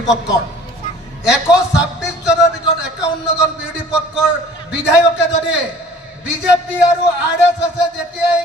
পক্ষৰ 126 জনৰ ভিতৰত 51 জন বিৰোধী পক্ষৰ বিধায়কে যদি বিজেপি আৰু আৰএছএস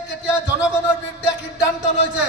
যেতিয়া জনগণৰ বিৰুদ্ধে সিদ্ধান্ত লৈছে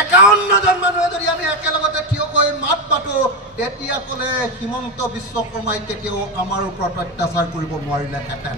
51 জন মানুহে যদি আমি একেলগতে থিয় হৈ মাত পাতো তেতিয়া কলে হিমন্ত বিশ্ব শৰ্মাই কেতিয়াও আমাৰ ওপৰত অত্যাচাৰ কৰিব নোৱাৰিলেহেঁতেন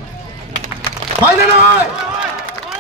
হয়নে নহয়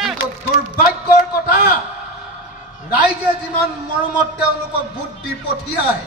কিন্তু দুৰ্ভাগ্যৰ কথা ৰাইজে যিমান মৰমত তেওঁলোকক ভোট দি পঠিয়ায়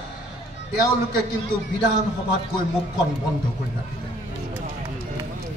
তেওঁলোকে কিন্তু বিধানসভাত গৈ মুখখন বন্ধ কৰি ৰাখিলে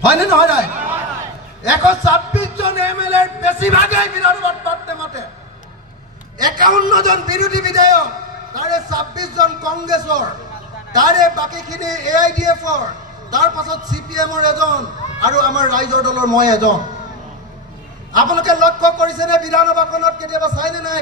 হয়নে নহয় নাই 126 জন এমএলএৰ বেছিভাগেই বিধানসভাত মাতে 51 জন বিৰোধী বিধায়ক তাৰে 26 জন কংগ্ৰেছৰ তাৰে বাকিখিনি এআইডিএফৰ তাৰ পাছত সিপিএমৰ এজন আৰু আমাৰ ৰাইজৰ দলৰ মই এজন আপোনালোকে লক্ষ্য কৰিছেনে বিধানসভাখনত কেতিয়াবা চাইনে নাই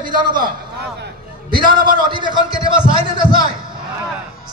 বিধানসভাৰ অধিৱেশন কেতিয়াবা চাইনে নাচায়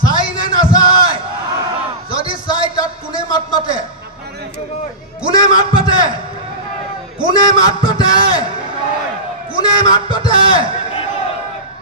চাইনে নাচায় যদি চাই তাত কোনে মাত মাতে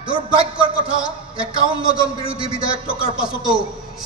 দুৰ্ভাগ্যৰ কথা 51 জন বিৰোধী বিধায়ক থকাৰ পাছতো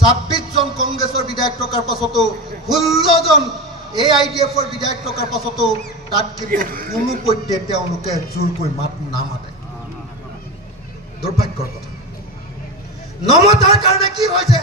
26 জন কংগ্ৰেছৰ বিধায়ক থকাৰ পাছতো 16 জন এআইডিএফৰ বিধায়ক থকাৰ পাছতো তাত কিন্তু কোনো পধ্যে তেওঁলোকে জোৰকৈ মাত নামাতে দুৰ্ভাগ্যৰ কথা নমতাৰ কাৰণে কি হৈছে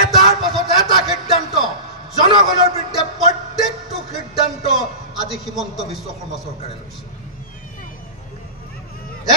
এটাৰ পাছত এটা সিদ্ধান্ত জনগণৰ বিৰুদ্ধে প্ৰত্যেকটো সিদ্ধান্ত আজি হিমন্ত বিশ্ব শৰ্মা চৰকাৰে লৈছে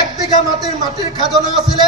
1 বিঘা মাটিৰ খাজনা আছিলে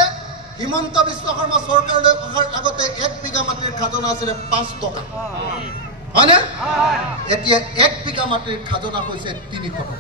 হিমন্ত বিশ্ব শৰ্মা চৰকাৰলৈ অহাৰ আগতে 1 বিঘা মাটিৰ খাজনা আছিলে 5 টকা হয়নে এতিয়া 1 বিঘা মাটিৰ খাজনা হৈছে 300 টকা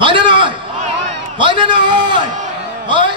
হয়নে নহয় হয়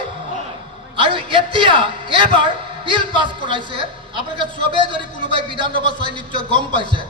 আৰু এতিয়া এবাৰ বিল পাছ কৰাইছে আপোনালোকে সবে যদি কোনোবাই বিধানসভা চাই নিশ্চয় গম পাইছে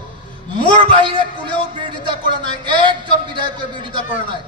মোৰ বাহিৰে কোনেও বিৰোধিতা কৰা নাই একজন বিধায়কে বিৰোধিতা কৰা নাই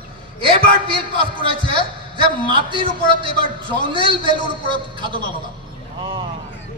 এবাৰ বিল পাছ কৰাইছে যে মাটিৰ ওপৰত এবাৰ জনেল ভেলুৰ ওপৰত খাজনা লগাব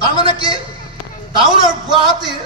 তাৰমানে কি টাউনৰ গুৱাহাটীৰ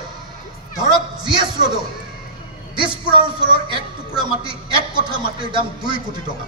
ধৰক জিএছ ৰোডৰ দিছপুৰৰ ওচৰৰ 1 টুকুৰা মাটি 1 কঠা মাটিৰ দাম 2 কোটি টকা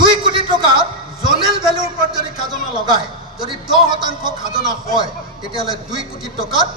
2 কোটি টকাত জনেল ভেলুৰ ওপৰত যদি খাজনা লগায় যদি 10% খাজনা হয় তেতিয়াহ'লে 2 কোটি টকাত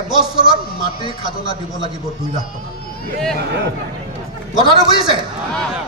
এবছৰত মাটিৰ খাজনা দিব লাগিব 2 লাখ টকা কথাটো বুজিছে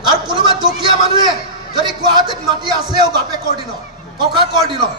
আৰু কোনোবা দুখীয়া মানুহে যদি গুৱাহাটীত মাটি আছেও বাপেকৰ দিনত ককাকৰ দিনত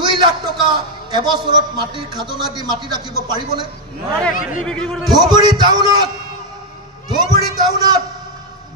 2 লাখ টকা এবছৰত মাটিৰ খাজনা দি মাটি ৰাখিব পাৰিবনে ধুবুৰী টাউনত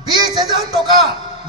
20,000 টকা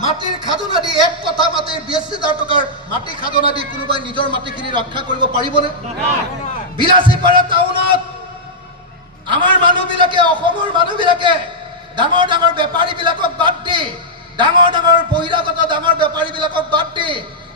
মাটিৰ খাজনা দি 1 কঠা মাটিৰ 20,000 টকাৰ মাটি খাজনা দি কোনোবাই নিজৰ মাটিখিনি ৰক্ষা কৰিব পাৰিবনে বিলাসীপাৰা টাউনত আমাৰ মানুহবিলাকে অসমৰ মানুহবিলাকে ডাঙৰ বেপাৰীবিলাকক বাদ দি ডাঙৰ বহিৰাগত ডাঙৰ বেপাৰীবিলাকক বাদ দি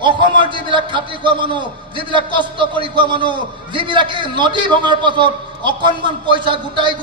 অসমৰ যিবিলাক খাটি খোৱা মানুহ যিবিলাক কষ্ট কৰি খোৱা মানুহ যিবিলাকে নদী ভঙাৰ পাছত অকণমান পইচা গোটাই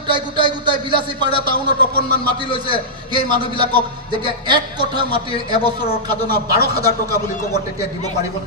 বিলাসীপাৰা টাউনত অকণমান মাটি লৈছে সেই মানুহবিলাকক যেতিয়া 1 কঠা মাটিৰ এবছৰৰ খাজনা 12,000 টকা বুলি ক'ব তেতিয়া দিব পাৰিবনে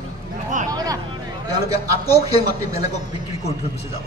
তেওঁলোকে আকৌ সেই মাটি বেলেগক বিক্ৰী কৰি থৈ গুচি যাব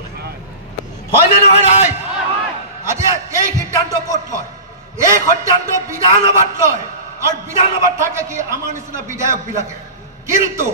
হয়নে নহয় আজি এই সিদ্ধান্ত ক'ত লয় এই সিদ্ধান্ত বিধানসভাত লয় আৰু বিধানসভাত থাকে কি আমাৰ নিচিনা বিধায়কবিলাকে কিন্তু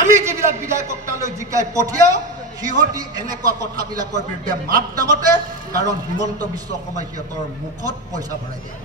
আমি যিবিলাক বিধায়কক তালৈ জিকাই পঠিয়াও সিহঁতি এনেকুৱা কথাবিলাকৰ বিৰুদ্ধে মাত নামাতে কাৰণ হিমন্ত বিশ্ব শৰ্মাই সিহঁতৰ মুখত পইচা ভৰাই দিয়ে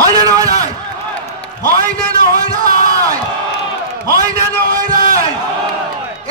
হয়নে নহয়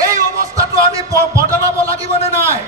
এই অৱস্থাটো আমি বদলাব লাগিবনে নাই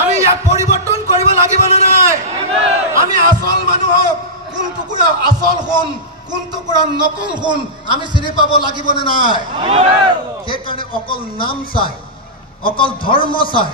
আমি ইয়াক পৰিৱৰ্তন কৰিব লাগিবনে নাই আমি আচল মানুহক কোন টুকুৰা আচল সোণ কোন টুকুৰা নকল সোণ আমি চিনি পাব লাগিবনে নাই সেইকাৰণে অকল নাম চাই অকল ধৰ্ম চাই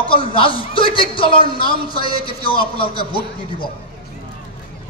অকল ৰাজনৈতিক দলৰ নাম চাই কেতিয়াও আপোনালোকে ভোট নিদিব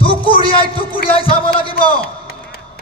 টুকুৰিয়াই চাব লাগিব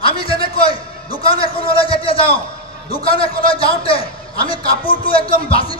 আমি যেনেকৈ দোকান এখনলৈ যেতিয়া যাওঁ দোকান এখনলৈ যাওঁতে আমি কাপোৰটো একদম বাছি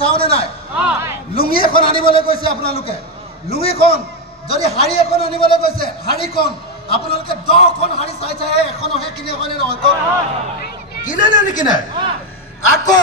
চাওঁনে নাই লুঙি এখন আনিবলৈ গৈছে আপোনালোকে লুঙিখন যদি শাৰী এখন আনিবলৈ গৈছে শাৰীখন আপোনালোকে 10খন শাৰী চাই এখনহে কিনে হয়নে নহয় কিনে নে নিকিনে আকৌ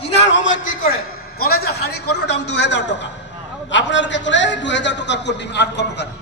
কিনাৰ সময়ত কি কৰে ক'লে যে শাৰীখনৰ দাম 2,000 টকা আপোনালোকে ক'লে 2,000 টকা ক'ত দিম 800 টকা দিম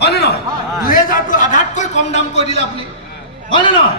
হয়নে নহয় 2,000টো আধাতকৈ কম দাম কৈ দিলে আপুনি হয়নে নহয়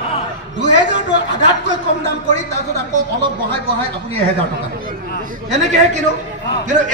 2000 আধাতকৈ কম দাম আকৌ অলপ বহাই বহাই আপুনি 1000 টকা এনেকৈ কিন্তু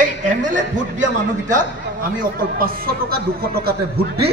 এই MLA ভোট দিয়া মানুহকেইটাক আমি অকল 500 টকা 200 টকাতে ভোট দি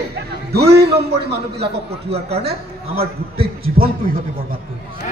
2 নম্বৰী মানুহবিলাকক পঠিওৱাৰ কাৰণে আমাৰ গোটেই জীৱনটো ইহঁতে বৰবাদ কৰি দিছে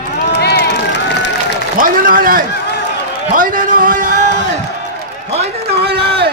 হয়নে নহয় হয়নে নহয় হয়নে নহয়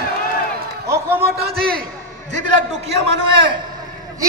অসমত আজি যিবিলাক দুখীয়া মানুহে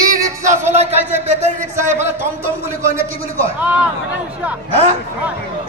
ই ৰিক্সা চলাই খাইছে বেটাৰী ৰিক্সা এফালে টমটম বুলি কয় নে কি বুলি কয়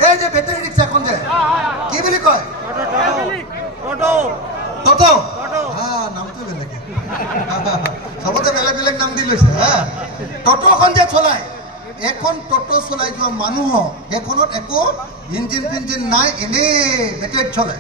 এই যে বেটাৰী ৰিক্সাখন যে কি বুলি কয় টটো নামটো বেলেগ চবতে বেলেগ বেলেগ নাম দি লৈছে টটোখন যে চলায় এখন টটো চলাই যোৱা মানুহক সেইখনত একো ইঞ্জিন ফিঞ্জিন নাই এনেই বেটাৰীত চলে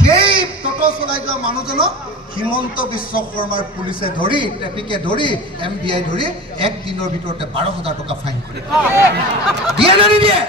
সেই টটো চলাই যোৱা মানুহজনক হিমন্ত বিশ্ব শৰ্মাৰ পুলিচে ধৰি ট্ৰেফিকে ধৰি MBI ধৰি এক দিনৰ ভিতৰতে 12,000 টকা ফাইন কৰে দিয়ে নে নিদিয়ে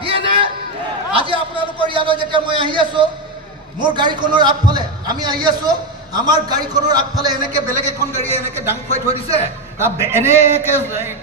দিয়ে নে আজি আপোনালোকৰ ইয়ালৈ যেতিয়া মই আহি আছো মোৰ গাড়ীখনৰ আগফালে আমি আহি আছো আমাৰ গাড়ীখনৰ আগফালে এনেকে বেলেগ এখন গাড়ীয়ে এনেকে ডাং খুৱাই থৈ দিছে তাত এনেকে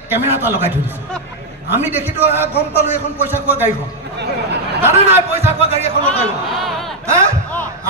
কেমেৰা এটা লগাই থৈ দিছে আমি দেখিতো গম পালো এখন পইচা খোৱা গাড়ীখন জানে নাই পইচা খোৱা গাড়ী এখন লগালো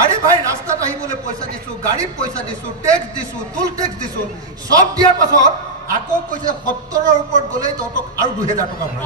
আরে ভাই রাস্তাত আহিবলৈ পয়সা দিছো গাড়ীত পয়সা দিছো ট্যাক্স দিছো টুল ট্যাক্স দিছো সব দিয়াৰ পাছত আকৌ কৈছে 70ৰ ওপৰত গলে ততক আৰু 2000 টকা ভৰাই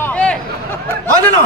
হয় না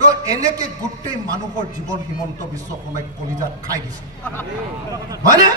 তো এনেকে গোটেই মানুহৰ জীৱন হিমন্ত বিশ্ব শৰ্মাই কলিজাত খাই দিছে হয় না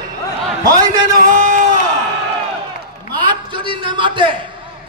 মাত যদি নামাতে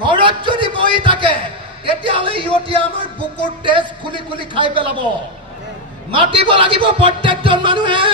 ঘৰত যদি বহি থাকে তেতিয়াহ'লে ইহঁতি আমাৰ বুকুৰ তেজ খুলি খুলি খাই পেলাব মাতিব লাগিব প্ৰত্যেকজন মানুহে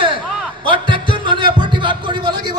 প্ৰতিবাদ কৰিব লাগিব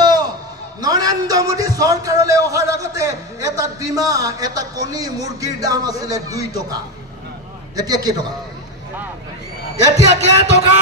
নৰেন্দ্ৰ মোদী চৰকাৰলৈ অহাৰ আগতে এটা ডিমা এটা কণী মুৰ্গীৰ দাম আছিলে 2 টকা এতিয়া কি টকা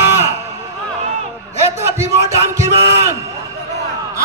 এটা ডিমৰ দাম কিমান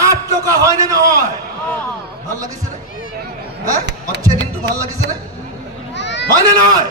8 টকা হয় নে নহয় ভাল লাগিছে নে অচ্ছে দিনটো ভাল লাগিছে নে হয় নে নহয়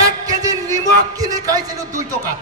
1 কেজি নিমখ কিনে খাইছিলো 2 টকা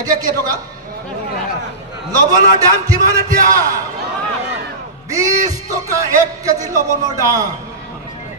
এতিয়া কি টকা লবণৰ দাম কিমান এতিয়া 20 টকা 1 কেজি লবণৰ দাম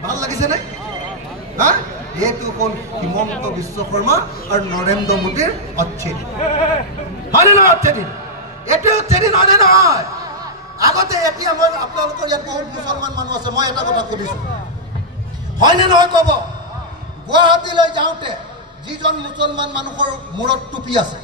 ভাল লাগিছে নে এইটো হ'ল হিমন্ত বিশ্ব শৰ্মা আৰু নৰেন্দ্ৰ মোদীৰ অচ্ছে দিন হয় নে নহয় অচ্ছে দিন এইটো অচ্ছে দিন হয় নে নহয় আগতে এতিয়া মই আপোনালোকৰ ইয়াত বহুত মুছলমান মানুহ আছে মই এটা কথা সুধিছো হয় নে নহয় ক'ব গুৱাহাটীলৈ যাওঁতে যিজন মুছলমান মানুহৰ মূৰত টুপি আছে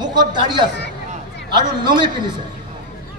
মুখত দাড়ি আছে আৰু লুঙি পিন্ধিছে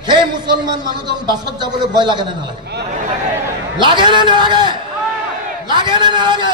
সেই মুছলমান মানুহজন বাছত যাবলৈ ভয় লাগে নে নালাগে লাগে নে নালাগে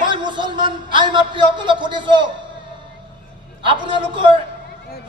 মই মুছলমান আই মাতৃসকলক সুধিছো আপোনালোকৰ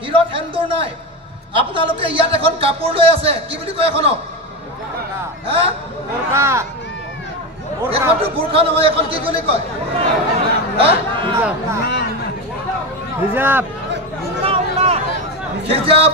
হিৰত সেন্দুৰ নাই আপোনালোকে ইয়াত এখন কাপোৰ লৈ আছে কি বুলি কয় এখনক এখনটো বুৰখা নহয় এখন কি বুলি কয় হিজাব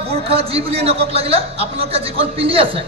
বুৰখা যি বুলি নকক লাগিলে আপোনালোকে যিখন পিন্ধি আছে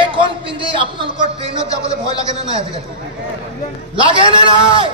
এইখন পিন্ধি আপোনালোকৰ ট্ৰেইনত যাবলৈ ভয় লাগে নে নাই আজিকালি লাগে নে নাই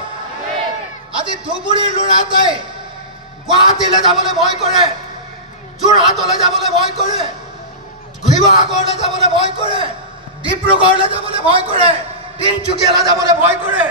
আজি ধুবুৰীৰ ল'ৰাটাই গুৱাহাটীলৈ যাবলৈ ভয় কৰে যোৰহাটলৈ যাবলৈ ভয় কৰে শিৱসাগৰলৈ যাবলৈ ভয় কৰে ডিব্ৰুগড়লৈ যাবলৈ ভয় কৰে তিনচুকীয়ালৈ যাবলৈ ভয় কৰে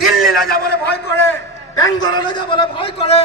দিল্লীলৈ যাবলৈ ভয় কৰে বেংগললৈ যাবলৈ ভয় কৰে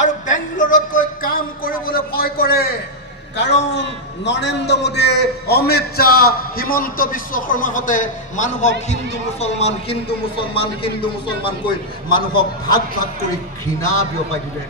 আৰু বেংগলোৰত গৈ কাম কৰিবলৈ ভয় কৰে কাৰণ নৰেন্দ্ৰ মোদী অমিত শ্বাহ হিমন্ত বিশ্ব শৰ্মাহঁতে মানুহক হিন্দু মুছলমান কৈ মানুহক ভাগ কৰি ঘৃণা বিয়পাই দিলে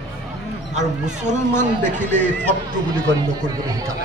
আৰু মুছলমান দেখিলেই শত্ৰু বুলি গণ্য কৰিবলৈ শিকালে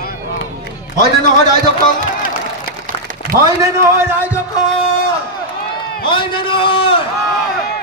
হয়নে নহয় ৰাইজসকল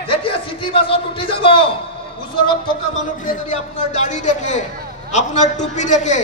যেতিয়া চিটি বাছত উঠি যাব ওচৰত থকা মানুহটোৱে যদি আপোনাৰ দাড়ি দেখে আপোনাৰ টুপি দেখে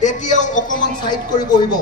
তেতিয়াও অকণমান সাইড কৰি বহিব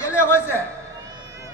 কেলে হৈছে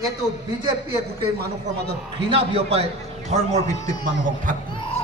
এইটো বিজেপিয়ে গোটেই মানুহৰ মাজত ঘৃণা বিয়পাই ধৰ্মৰ ভিত্তিত মানুহক ভাগ কৰিছে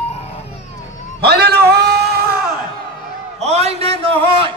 হয় নে নহয়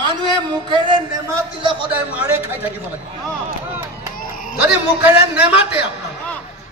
মানুহে মুখেৰে নেমাতিলে সদায় মাৰে খাই থাকিব লাগে যদি মুখেৰে নেমাতে আপোনাৰ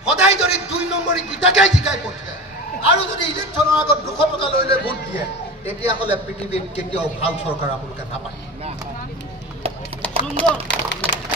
সদায় যদি 2 নম্বৰী গীতাকাই জিকাই পঠিয়ায় আৰু যদি ইলেকশ্যনৰ আগত 200 টকা লৈ লৈ ভোট দিয়ে তেতিয়াহ'লে পৃথিৱীত কেতিয়াও ভাল চৰকাৰ আপোনালোকে নাপায়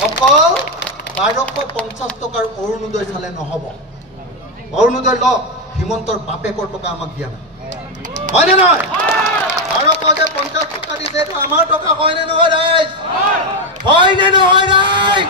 অকল 1250 টকাৰ অৰুণোদয় চালে নহ'ব। অৰুণোদয় লওক, হিমন্তৰ বাপেকৰ টকা আমাক দিয়া নাই, হয়নে নহয়? 1250 টকা দিছে, এইটো আমাৰ টকা হয়নে নহয় ৰাইজ? হয়নে নহয় ৰাইজ?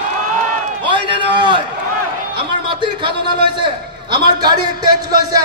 হয়নে নহয়? আমাৰ মাটিৰ খাজনা লৈছে, আমাৰ গাড়ীৰ টেক্স লৈছে।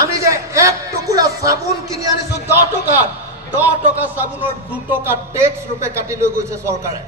আমি যে 1 টুকুৰা চাবোন কিনি আনিছো 10 টকাত, 10 টকা চাবোনৰ 2 টকা টেক্স ৰূপে কাটি লৈ গৈছে চৰকাৰে।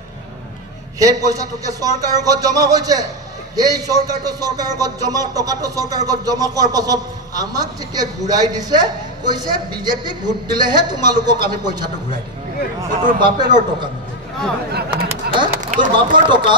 সেই পইচাটোকে চৰকাৰৰ ঘৰত জমা হৈছে। সেই চৰকাৰটো চৰকাৰৰ ঘৰত জমা, টকাটো চৰকাৰৰ ঘৰত জমা কৰাৰ পাছত আমাক যেতিয়া ঘূৰাই দিছে, কৈছে বিজেপিক ভোট দিলেহে তোমালোকক আমি পইচাটো ঘূৰাই দিম। তোৰ বাপেৰৰ টকা, তোৰ বাপৰ টকা,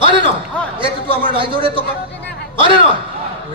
হয়নে নহয়? এইটোতো আমাৰ ৰাইজৰে টকা, হয়নে নহয়?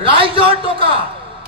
ৰাইজৰ টকা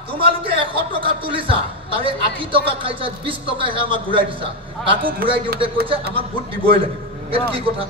তোমালোকে 100 টকা তুলিছা, তাৰে 80 টকা খাইছা, 20 টকাহে আমাক ঘূৰাই দিছা। তাকো ঘূৰাই দিওঁতে কৈছে আমাক ভোট দিবই লাগিব। এইটো কি কথা,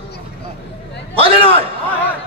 হয়নে নহয়?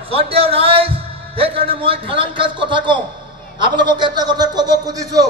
শ্ৰদ্ধেয় ৰাইজ, সেইকাৰণে মই ধাৰাংখাজ কথা কওঁ। আপোনালোকক এটা কথা ক'ব খুজিছো,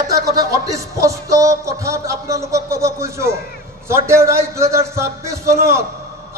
এটা কথা অতি স্পষ্ট কথাত আপোনালোকক ক'ব খুজিছো। শ্ৰদ্ধেয় ৰাইজ, 2026 চনত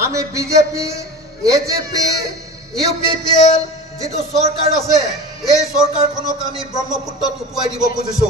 আমি বিজেপি, এজেপি, UPPL যিটো চৰকাৰ আছে, এই চৰকাৰখনক আমি ব্ৰহ্মপুত্ৰত উটুৱাই দিব খুজিছো।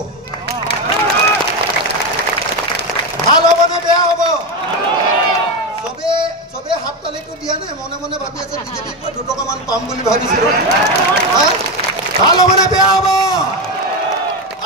ভাল হ'ব নে বেয়া হ'ব? চবে হাত তালিটো দিয়া নাই, মনে মনে ভাবি আছে বিজেপিৰ পৰা 2 টকামান পাম বুলি ভাবিছিলো। ভাল হ'ব নে বেয়া হ'ব?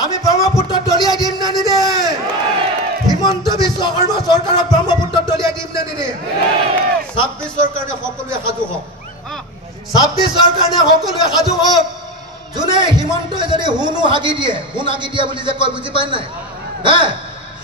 আমি ব্ৰহ্মপুত্ৰত দলিয়াই দিম নে নিদিম? হিমন্ত বিশ্ব শৰ্মা চৰকাৰক ব্ৰহ্মপুত্ৰত দলিয়াই দিম নে নিদিম? 26ৰ কাৰণে সকলোৱে সাজু হওক, 26ৰ কাৰণে সকলোৱে সাজু হওক। যোনে হিমন্তই যদি হুনো হাগি দিয়ে, হুন হাগি দিয়ে বুলি যে কয়, বুজি পাই নাই?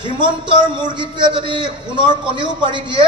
হিমন্তৰ মুৰ্গীটোৱে যদি সোণৰ কণীও পাৰি দিয়ে,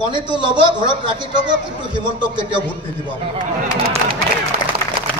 কণীটো ল'ব, ঘৰত ৰাখি থব, কিন্তু হিমন্তক কেতিয়াও ভোট নিদিব।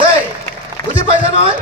দেই, বুজি পাইছে নহয়?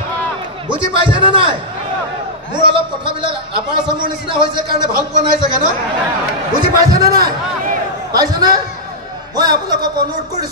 বুজি পাইছে নে নাই? মোৰ অলপ কথাবিলাক আপাৰ আছামৰ নিচিনা হৈছে কাৰণে ভাল পোৱা নাই চাগে ন? বুজি পাইছে নে নাই? পাইছেনে? মই আপোনালোকক অনুৰোধ কৰিছো।